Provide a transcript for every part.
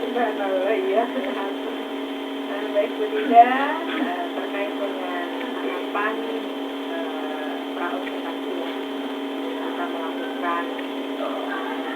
Subhanallah, iya. Baik Bu Dinda, terkait dengan harapan praobservasi ya, kita melakukan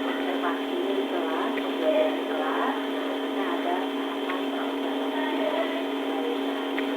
observasi di kelas, pembelajaran di kelas, kita ada tahapan praobservasi. Baik,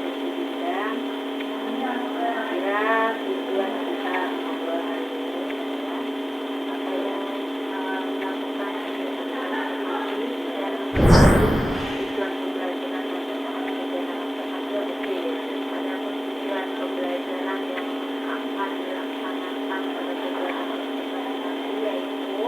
Bu Dinda, kira tujuan kita ngobrol hari ini adalah apa yang melakukan observasi dan tujuan pembelajaran pembelajaran yang akan dilaksanakan pada kegiatan observasi yaitu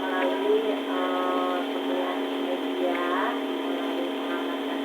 melalui pembelian media, melalui pengamatan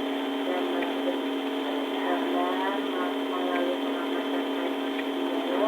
gambar gambar, melalui pengamatan video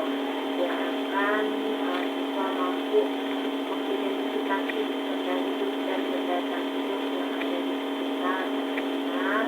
yang akan siswa mampu mengidentifikasi benda hidup dan benda hidup yang ada di sekitar. Nah,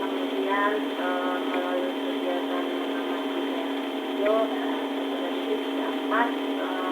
kemudian melalui kegiatan mengamati video itu dapat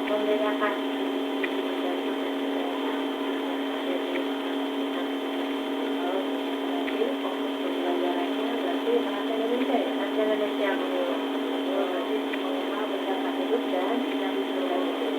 membedakan individu dan benda yang ada di sekitar. Berarti fokus pembelajarannya berarti bahasa Indonesia ya, bahasa Indonesia dulu. Berarti mengenal benda hidup dan benda hidup.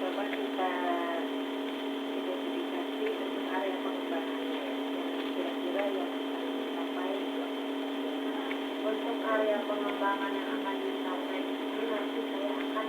Coba kita identifikasi bentuk area pengembangannya yang kira-kira yang akan dicapai. Untuk area pengembangan yang akan dicapai di sini nanti saya akan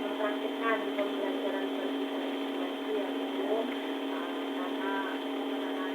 mempraktikkan pembelajaran berkisah-kisah yaitu karena pengenalan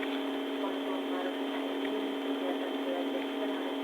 kurikulum baru kita ini kegiatan belajar kita harus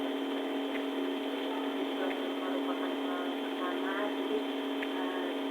siswa merupakan pertama, jadi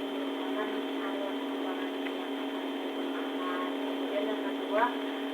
merupakan area pengembangan yang akan saya gunakan. Kemudian yang kedua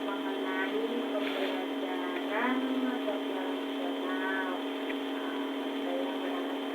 mengenai pembelajaran sosial emosional. Saya berangkat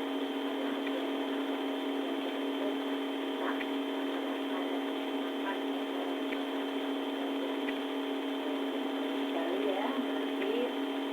sekali ya, berarti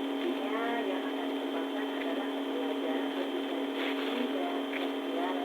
intinya yang akan dikembangkan adalah pembelajaran berdiskusi dan sosial.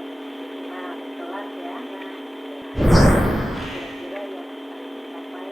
Nah, kelas ya. Kira-kira yang akan dicapai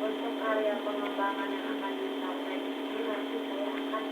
untuk area pengembangan yang akan dicapai di sini nanti saya akan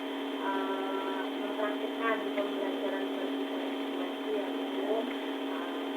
mempraktikkan pembelajaran berdiskusi yaitu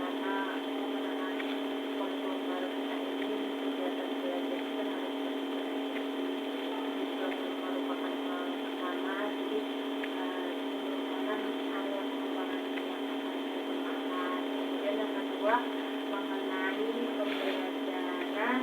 karena pengenalan kurikulum baru kita ini kegiatan belajar kita harus siswa merupakan pertama, jadi merupakan area pengembangan yang akan saya gunakan. Kemudian yang kedua mengenai pembelajaran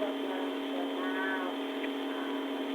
sosial emosional.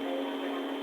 Saya berangkat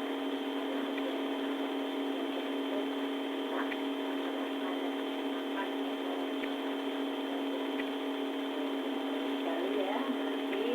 sekali ya, berarti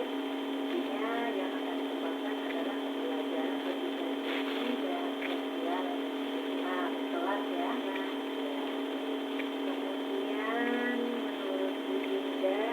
intinya yang akan dikembangkan adalah pembelajaran berdiskusi dan sosial. Nah, kelas ya. Kemudian menurut Bu Dinda,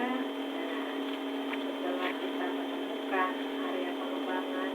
setelah kita menemukan area pengembangan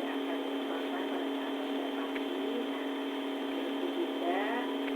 yang akan dikembangkan pada saat observasi, menurut Bu Dinda,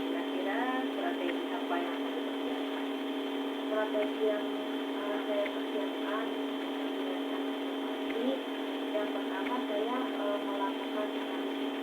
kira-kira strategi apa yang akan dipersiapkan? Strategi yang saya persiapkan berdasarkan observasi, yang pertama saya melakukan analisis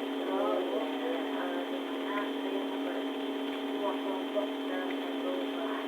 mikro ya, di mana saya membagi dua kelompok dalam satu kelas.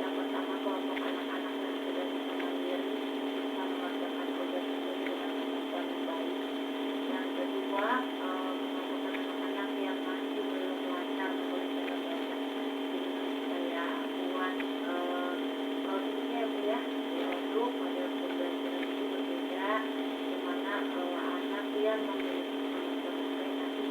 Yang pertama kelompok anak-anak yang sudah bisa mandiri, bisa mengerjakan tugas sendiri dengan kemampuan yang baik. Yang kedua mengelompokkan anak-anak yang masih belum lancar menulis dan membaca. Jadi saya buat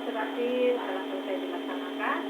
observasi telah selesai dilaksanakan.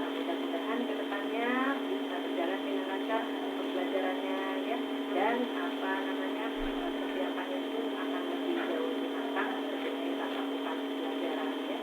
Mudah-mudahan ke depannya bisa berjalan dengan lancar pembelajarannya ya, dan persiapannya itu akan lebih jauh lebih matang ketika kita lakukan pembelajaran ya.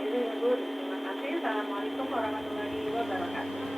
Itu ya Bu, terima kasih. Assalamualaikum warahmatullahi wabarakatuh.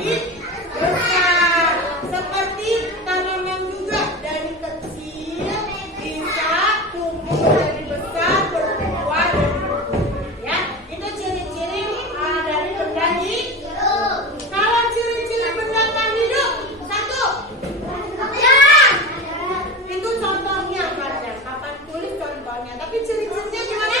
bergeraknya. Tapi ciri-cirinya gimana?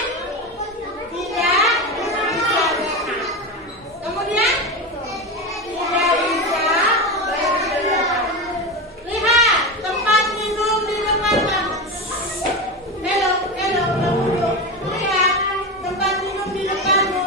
Tidak bisa rehat. Kemudian tidak bisa bergerak. Lihat tempat minum di depan kamu. Belok, belok, belok. Lihat tempat minum di depanmu.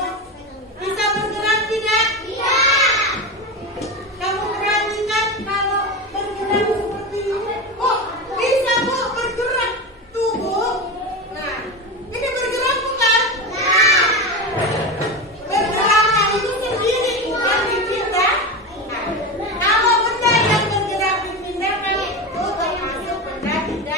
Bisa bergerak tidak? Tidak. Kamu perhatikan kalau bergerak seperti ini. Oh, bisa Bu bergerak. Tuh Bu. Nah,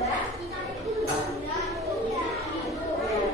Bunda. Ya,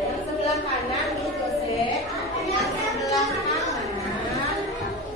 yang sebelah kanan nih Jose, yang sebelah kanan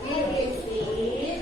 diisi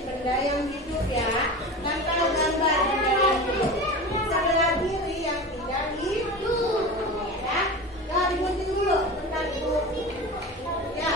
benda yang hidup ya. Tempel gambar benda yang hidup. Sebelah kiri yang tidak hidup. Ya, nah digunting dulu. Bentar ibu. Ya.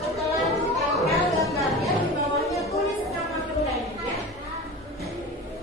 Setelah ditempel gambarnya di bawahnya tulis nama bendanya.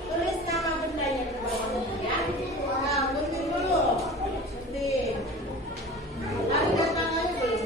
Tulis nama bendanya di bawahnya ya. Nah, gunting dulu. Gunting. Ada tangannya belum?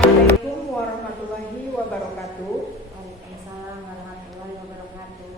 Assalamualaikum warahmatullahi wabarakatuh. Waalaikumsalam warahmatullahi wabarakatuh.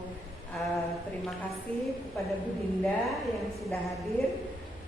Terima kasih kepada Bu Dinda yang sudah hadir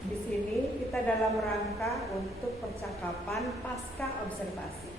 di sini. Kita dalam rangka untuk percakapan pasca observasi.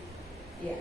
Ya,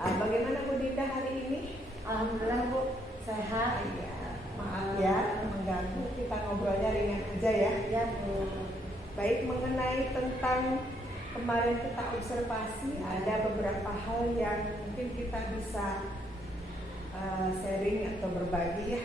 bagaimana Bu Dinda hari ini? Alhamdulillah Bu, sehat. Ya, maaf ya mengganggu. Kita ngobrolnya ringan aja ya. Ya Bu. Baik, mengenai tentang kemarin kita observasi, ada beberapa hal yang mungkin kita bisa sharing atau berbagi ya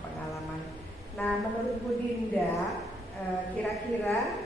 pengalaman. Nah, menurut Bu Dinda, kira-kira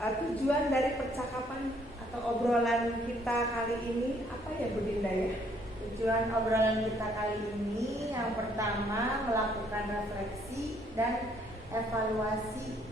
tujuan dari percakapan atau obrolan kita kali ini apa ya Bu Dinda ya? Tujuan obrolan kita kali ini yang pertama melakukan refleksi dan evaluasi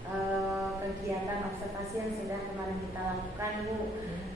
kegiatan observasi yang sudah kemarin kita lakukan Bu.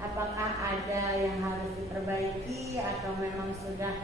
Apakah ada yang harus diperbaiki atau memang sudah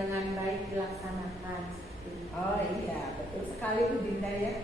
dengan baik dilaksanakan? Oh iya, betul sekali Bu Dinda ya.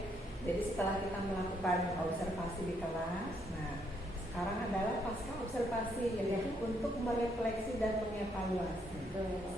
Jadi setelah kita melakukan observasi di kelas, nah sekarang adalah pasca observasi, yaitu untuk merefleksi dan mengevaluasi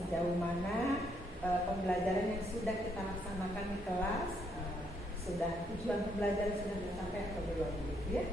sejauh mana pembelajaran yang sudah kita laksanakan di kelas, sudah tujuan pembelajaran sudah tercapai atau belum gitu ya.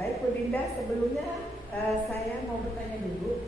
Baik Bu Dinda, sebelumnya saya mau bertanya dulu,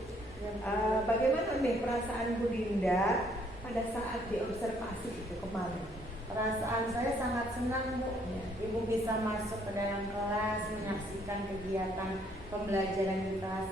bagaimana nih perasaan Bu Dinda pada saat diobservasi itu kemarin? Perasaan saya sangat senang Bu, Ibu bisa masuk ke dalam kelas menyaksikan kegiatan pembelajaran di kelas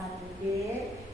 1B.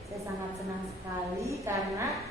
Saya sangat senang sekali karena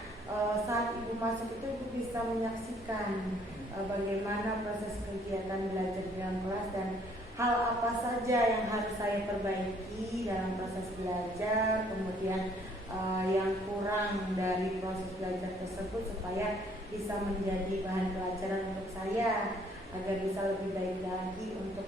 saat Ibu masuk itu Ibu bisa menyaksikan bagaimana proses kegiatan belajar di dalam kelas dan hal apa saja yang harus saya perbaiki dalam proses belajar, kemudian yang kurang dari proses belajar tersebut supaya bisa menjadi bahan pelajaran untuk saya agar bisa lebih baik lagi untuk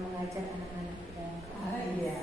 mengajar anak-anak di dalam kelas. Iya.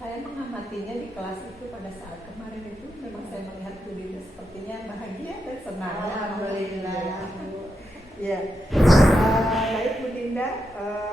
Saya mengamatinya di kelas itu pada saat kemarin itu memang saya melihat Bu Dinda sepertinya bahagia dan senang. Alhamdulillah. Ya. Baik Bu Dinda,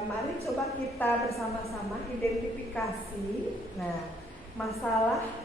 mari coba kita bersama-sama identifikasi. Nah, masalah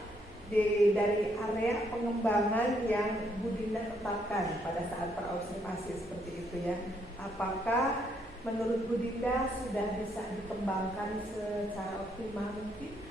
dari area pengembangan yang Bu Dinda tetapkan pada saat perobservasi seperti itu ya. Apakah menurut Bu Dinda sudah bisa dikembangkan secara optimal mungkin?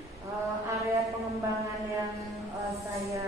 Area pengembangan yang saya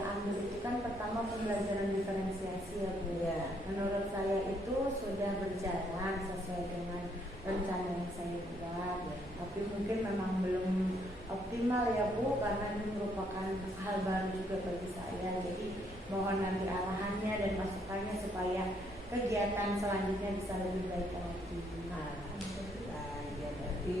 ambil itu kan pertama pembelajaran diferensiasi ya Bu. Ya. Menurut saya itu sudah berjalan sesuai dengan rencana yang saya buat. Tapi mungkin memang belum optimal ya Bu, karena ini merupakan hal baru juga bagi saya. Jadi mohon nanti arahannya dan masukannya supaya kegiatan selanjutnya bisa lebih baik lagi. Alhamdulillah, ya berarti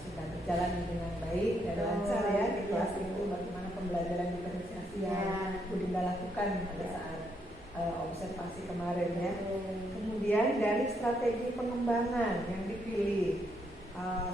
sudah berjalan dengan baik dan lancar ya di kelas itu. Bagaimana pembelajaran diferensiasi yang Bu Dinda lakukan pada saat observasi kemarin ya. Kemudian dari strategi pengembangan yang dipilih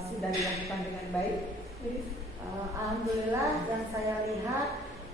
sudah dilakukan dengan baik. Alhamdulillah, yang saya lihat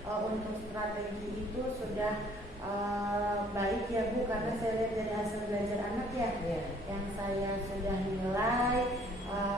untuk strategi itu sudah baik ya Bu, karena saya lihat dari hasil belajar anak ya, yang saya sudah nilai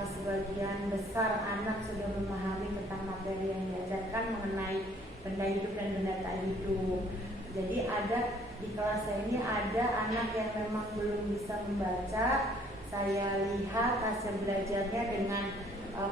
sebagian besar anak sudah memahami tentang materi yang diajarkan mengenai benda hidup dan benda tak hidup. Jadi ada di kelas saya ini ada anak yang memang belum bisa membaca. Saya lihat hasil belajarnya dengan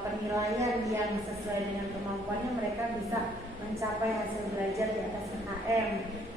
penilaian yang sesuai dengan kemampuannya, mereka bisa mencapai hasil belajar di atas HM.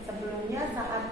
Sebelumnya saat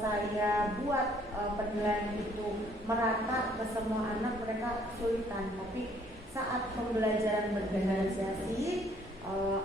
saya buat penilaian itu merata ke semua anak, mereka kesulitan. Tapi saat pembelajaran berdiferensiasi,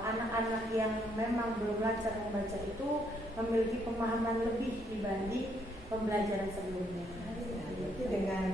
anak-anak yang memang belum lancar membaca itu memiliki pemahaman lebih dibanding pembelajaran sebelumnya. Jadi dengan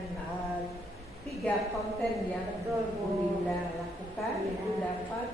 3 konten yang Bu Dinda lakukan itu dapat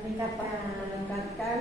meningkatkan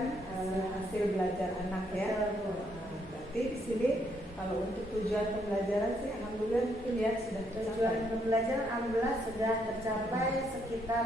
hasil belajar anak ya. Berarti di sini kalau untuk tujuan pembelajaran sih alhamdulillah mungkin ya sudah tercapai. Tujuan pembelajaran alhamdulillah sudah tercapai sekitar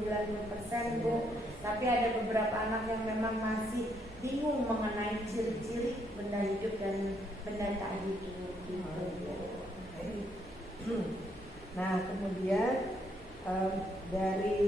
90% Bu. Tapi ada beberapa anak yang memang masih bingung mengenai ciri-ciri benda hidup dan benda tak hidup gitu. Nah, kemudian dari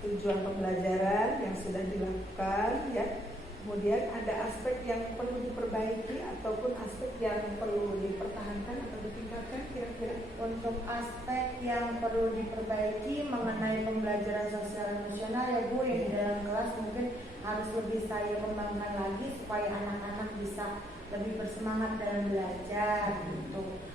tujuan pembelajaran yang sudah dilakukan ya, kemudian ada aspek yang perlu diperbaiki ataupun aspek yang perlu dipertahankan atau ditingkatkan kira-kira. Untuk aspek yang perlu diperbaiki mengenai pembelajaran sosial emosional ya Bu, yang di dalam kelas mungkin harus lebih saya kembangkan lagi supaya anak-anak bisa lebih bersemangat dalam belajar gitu.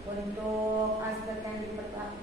Untuk aspek yang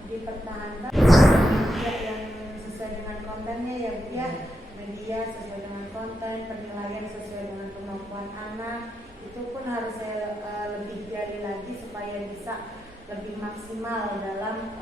dipertahankan media yang sesuai dengan kontennya ya Bu ya, media sesuai dengan konten, penilaian sesuai dengan kemampuan anak, itu pun harus saya lebih gali lagi supaya bisa lebih maksimal dalam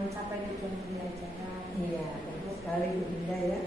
mencapai tujuan pembelajaran. Iya, betul sekali Bu Dinda ya.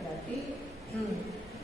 Berarti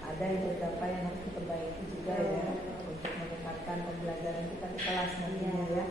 ada yang beberapa yang harus diperbaiki juga ya untuk meningkatkan pembelajaran kita di kelas nantinya ya.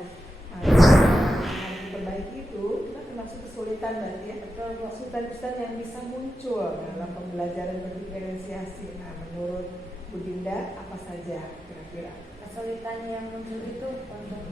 Yang diperbaiki itu kita termasuk kesulitan berarti ya. Betul, kesulitan yang bisa muncul dalam pembelajaran berdiferensiasi. Nah, menurut Bu Dinda apa saja kira-kira? Kesulitan yang muncul itu untuk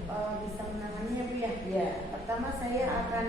bisa menanganinya Bu ya. Ya. Pertama saya akan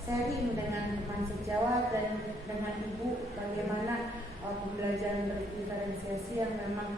sharing dengan teman sejawat dan dengan Ibu bagaimana pembelajaran berdiferensiasi yang memang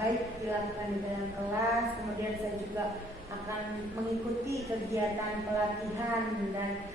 baik dilakukan di dalam kelas. Kemudian saya juga akan mengikuti kegiatan pelatihan dan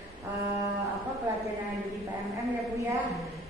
pelatihan yang ada di PMM ya Bu ya.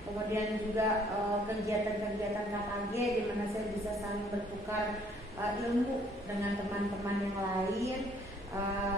Kemudian juga kegiatan-kegiatan KKG di mana saya bisa saling bertukar ilmu dengan teman-teman yang lain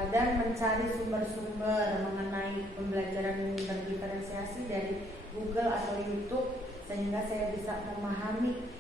dan mencari sumber-sumber mengenai pembelajaran berdiferensiasi dari Google atau YouTube sehingga saya bisa memahami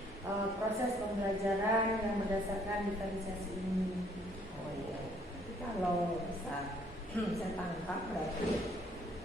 proses pembelajaran yang berdasarkan diferensiasi ini. Oh iya. Kalau bisa saya tangkap berarti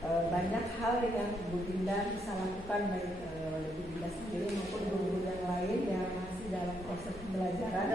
banyak hal yang Bu Dinda bisa lakukan baik oleh Bu Dinda sendiri maupun guru yang lain yang masih dalam proses pembelajaran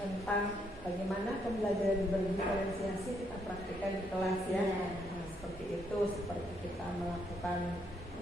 tentang bagaimana pembelajaran berdiferensiasi kita praktikkan di kelas ya. Nah, seperti itu, seperti kita melakukan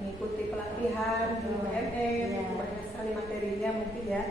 mengikuti pelatihan UMM, banyak sekali materinya mungkin ya.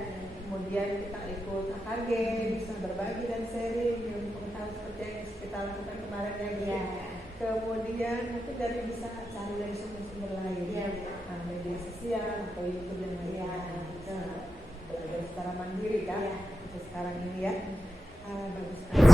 Kemudian kita ikut AKG, bisa berbagi dan sharing ilmu pengetahuan seperti yang kita lakukan kemarin ya. Gitu. Kemudian mungkin bisa cari dari sumber-sumber lain, media sosial atau YouTube dan lain-lain. Belajar secara mandiri kan, sekarang ini ya. Bagus sekali.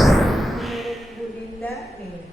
Menurut Bu Dinda nih,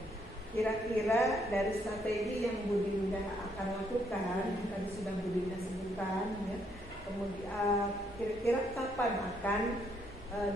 kira-kira dari strategi yang Bu Dinda akan lakukan, tadi sudah Bu Dinda sebutkan ya. Kemudian kira-kira kapan akan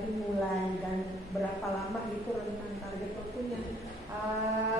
dimulai dan berapa lama itu rentang target waktunya?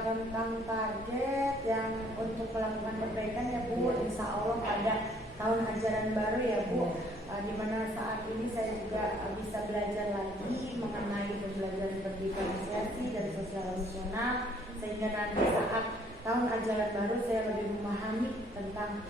Rentang target yang untuk melakukan perbaikan ya Bu, insya Allah pada tahun ajaran baru ya Bu, di mana saat ini saya juga bisa belajar lagi mengenai pembelajaran berdiferensiasi dan sosial emosional, sehingga nanti saat tahun ajaran baru saya lebih memahami tentang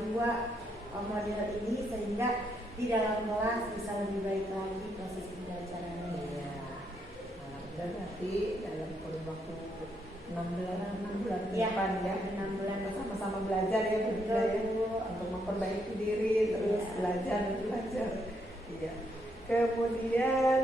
dua model ini, sehingga di dalam kelas bisa lebih baik lagi proses pembelajarannya. Dan nanti dalam kurun waktu 6 bulan ke depan ya, 6 bulan sama-sama belajar ya Bu Dinda ya, untuk memperbaiki diri terus belajar. Iya. Kemudian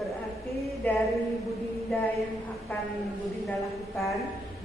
berarti dari Bu Dinda yang akan Bu Dinda lakukan,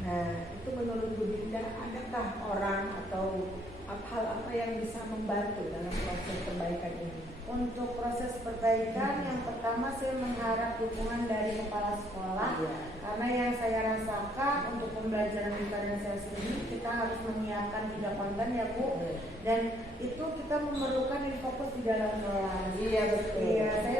nah itu menurut Bu Dinda adakah orang atau hal apa yang bisa membantu dalam proses perbaikan ini? Untuk proses perbaikan, yang pertama saya mengharap dukungan dari kepala sekolah, karena yang saya rasakan untuk pembelajaran diferensiasi ini kita harus menyiapkan 3 konten ya Bu, dan itu kita memerlukan fokus di dalam kelas. Iya betul. Iya, saya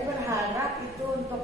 berharap itu untuk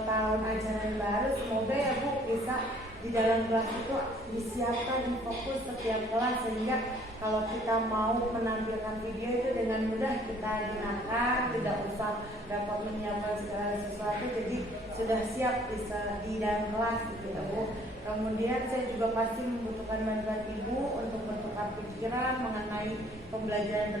tahun ajaran baru, semoga ya Bu bisa di dalam kelas itu disiapkan fokus setiap kelas, sehingga kalau kita mau menampilkan video itu dengan mudah kita gunakan, tidak usah dapat menyiapkan segala sesuatu, jadi sudah siap bisa di dalam kelas gitu ya Bu. Kemudian saya juga pasti membutuhkan bantuan Ibu untuk bertukar pikiran mengenai pembelajaran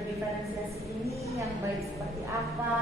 berdiferensiasi ini yang baik seperti apa,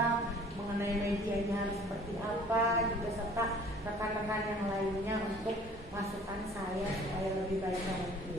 mengenai medianya harus seperti apa, juga serta rekan-rekan yang lainnya untuk masukan saya supaya lebih baik lagi.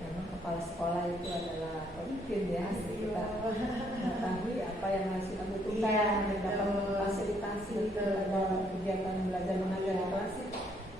Memang kepala sekolah itu adalah pemimpin ya, kita mengetahui apa yang harus kita butuhkan dan dapat fasilitasi dalam kegiatan belajar mengajar di kelas.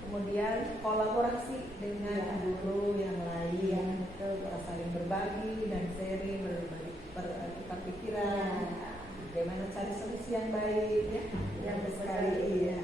Kemudian kolaborasi dengan guru yang lain, kita saling berbagi dan sharing, bertukar pikiran, bagaimana cari solusi yang baik ya, yang sekali ya.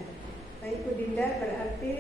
Baik Bu Dinda, berarti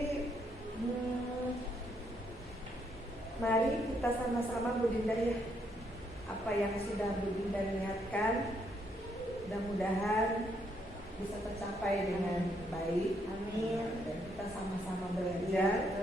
mari kita sama-sama Bu Dinda ya, apa yang sudah Bu Dinda niatkan mudah-mudahan bisa tercapai dengan baik. Amin. Dan kita sama-sama belajar,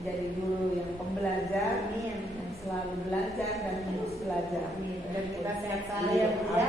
jadi guru yang pembelajar, yang selalu belajar dan terus belajar. Amin. Dan kita sehat selalu ya Bu ya,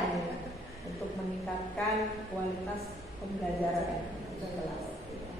untuk meningkatkan kualitas pembelajaran di kelas.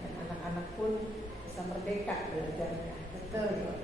Dan anak-anak pun bisa merdeka belajarnya. Betul.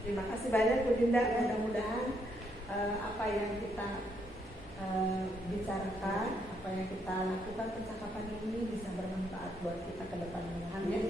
Terima kasih banyak Bu Dinda. Mudah-mudahan apa yang kita bicarakan, apa yang kita lakukan percakapan ini bisa bermanfaat buat kita ke depannya. Amin.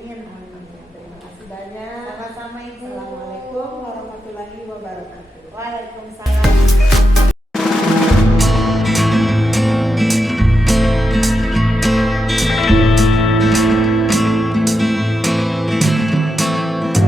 Terima kasih banyak. Sama-sama Ibu. Assalamualaikum warahmatullahi wabarakatuh. Waalaikumsalam.